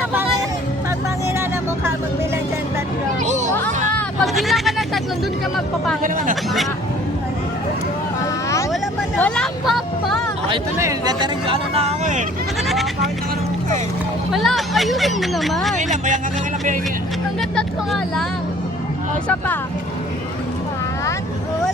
Pagpangila na mukha, magbilang dyan tatlo. Oo nga. Pag bilang ka ng tatlo, dun ka magpapangit ng mukha. Wala pa na. Wala pa pa. Ito na eh. Dadaring ano na ako eh. Bakit na ano ko eh. Wala, ayusin mo naman. Ilan ba yan? Hanggang ilan ba yan? Hanggang tatlo nga lang. O, isa pa. Wala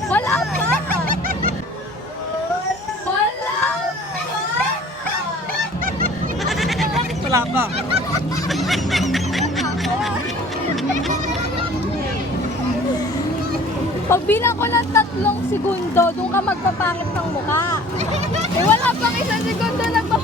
Wala pa. Wala Wala pa. Pag bilang ko ng 3 segundo, doon ka magpapangit ng mukha. Eh, wala pang 1 segundo na pa.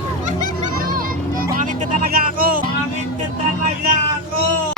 Pangit ka talaga ako. Pangit ka talaga ako.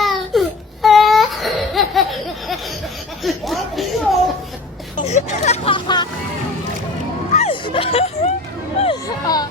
Oh,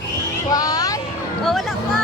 1. Wala pa.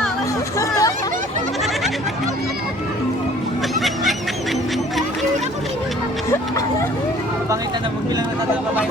Pangit ka na magbilang na tatlo babae.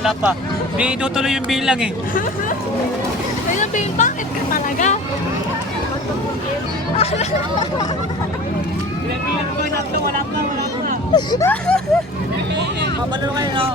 Wala pa. Hindi itutuloy yung bilang eh. Ayun, babe, bakit ka talaga? Bilang ko yung tatlo. Wala pa. Mabalo kayo.